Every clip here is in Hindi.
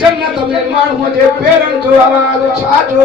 जन्नत में माण्हूअ जे पेरनि जो आवाज़ छा जो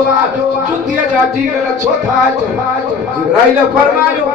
जुतीअ जा जीगर छो था जिब्राइल फरमायो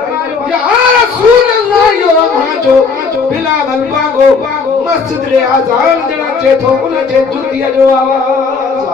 या रसूल अल्लाह यो माजो बिलावल पागो मस्जिद रे अज़ान ॾियण अचे थो उन जे जुतीअ जो आवाज़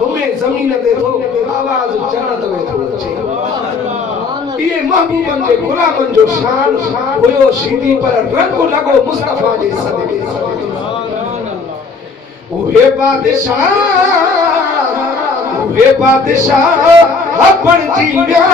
घुमे ज़मीन ते थो आवाज़ जन्नत में थो अचे ये महबूबन के गुलामन जो शान हुयो सीधी पर रंग लगो मुस्तफा जे सदके उहे बादशाह अपन जीविया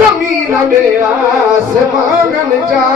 जमीन में आसमान जा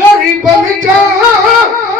गरीबन जा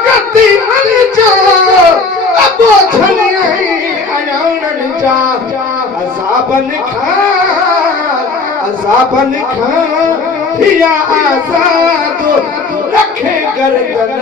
यतीमन जा अबोझन अनानन जा अज़ाबन खां थिया आज़ाद रखे गर्दन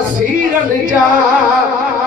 असीरन जा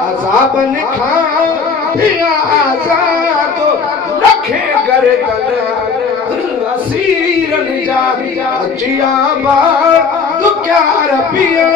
अज़ाबन खां थिया आज़ाद रखे गर्दन असीरन जा जिया बार तू क्या रबिया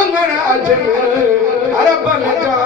अंगन अजन अरबन जा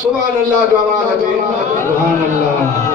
सुभान अल्लाह जो आवाज़ अचे सुभान अल्लाह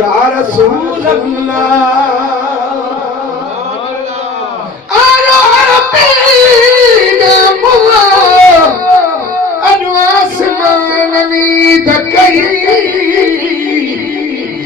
या रसूल अल्लाह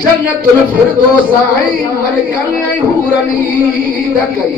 जन्नतुल फिरदौस आई मलकन आई हूरनी दकई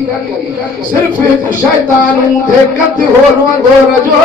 सिर्फ एक शैतान थे कद हो जो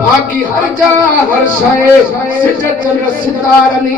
बाकी हर जा हर शय सिजन सितारनी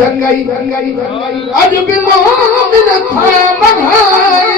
दकई अज भी मोमिन था बधाई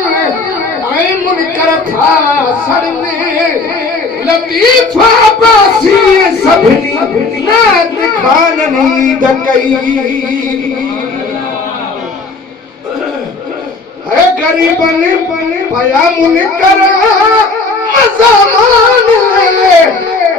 आई मुनकर था सर में लतीफा बासी सबनी ना दिखाननी दकई है गरीबन भया मुनकर मज़ामान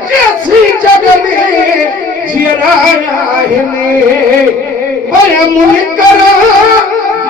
जैसी जग में जियराया है भया मुनकर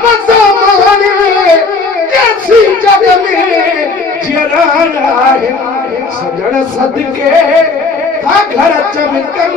मज़ामान जैसी जग में जियराया है सजन सदके था घर चमकन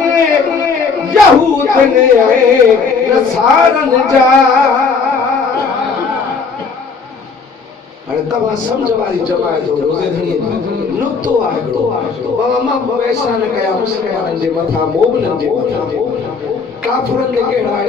यहूद ने आए नसारन जा अरे तवा समझ वाली जमात हो रोजे धणी नुक्तो आहे बाबा मां वैसा न कया मुस्लिमन जे मथा मोबलन जे मथा काफरन ने केड़ा है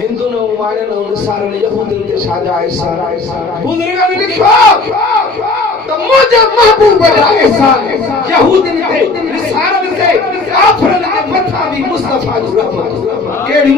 हिंदू न माने न नसारन यहूदन ते साजा है बुजुर्गन ने लिखो तो मुझे महबूब का एहसान यहूदन ते नसारन ते काफरन के मथा भी मुस्तफा जो रहमत केड़ी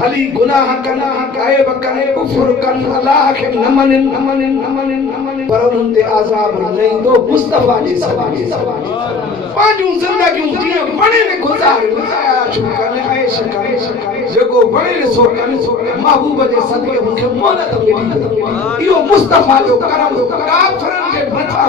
भली गुनाह कन गायब कन कुफर कन अल्लाह के नमन पर उन ते अज़ाब नहीं तो मुस्तफा जी सदके पांजू जिंदगी जीअं बणे में गुज़ार शुक्र ऐश कर जेको बणे सो कन महबूब जे सदके मूंखे मोहलत मिली इहो मुस्तफा जो करम काफरन के मथा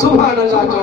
सुभान अल्लाह जो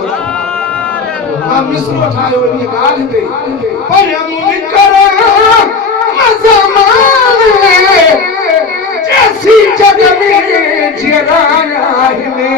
मां मिसरो ठायो इन ॻाल्हि ते पर मुनकर ज़मान जैसी जग में जियराया है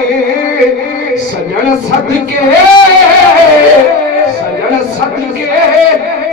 सजन सदके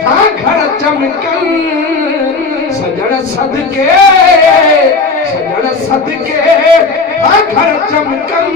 था घर चमकन सजन सदके था घर चमकन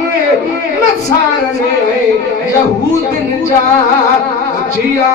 नसारन यहूदन जा जिया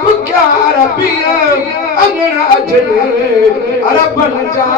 तू क्या रबिया अंगन अजन अरबन जा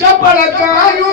जबल जायू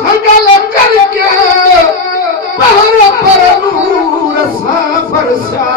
संगल करके पहर पर नूर सा फरसा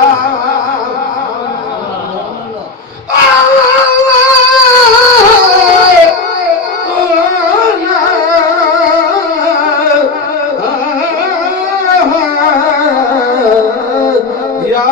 या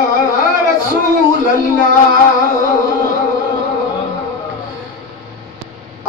रसूल अल्लाह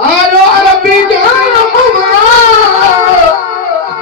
आलो अरबी जान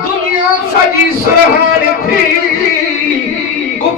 दुनिया सजी सुहानी थी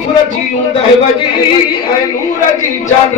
कुफर जी उंदह जी ऐं नूर जी जान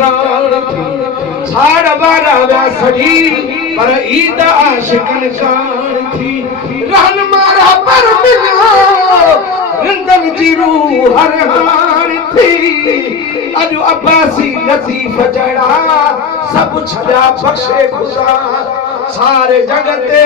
थी साड़ बारा व्या सड़ी पर ईद आशिकन कान थी रहन मारा पर मिलो रिंदन जी रूह हर हार थी अज अब्बासी लतीफ जड़ा सब छड़ा बख्शे खुदा सारे जगते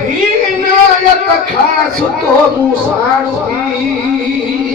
ही इनायत खास तो मुसार थी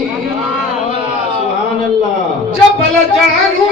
सुभान अल्लाह जबल जानू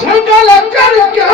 जंगल कर क्या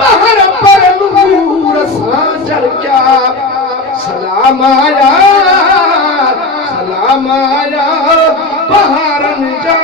पहाड़ पर नूर साजर क्या सलाम आया बहारन जा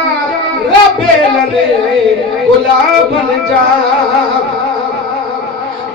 रबेलन गुलाबन जा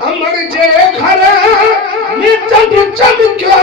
अमर जे घर निचंद चमक्यो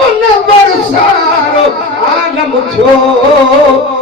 मुनवर सारो आलम थियो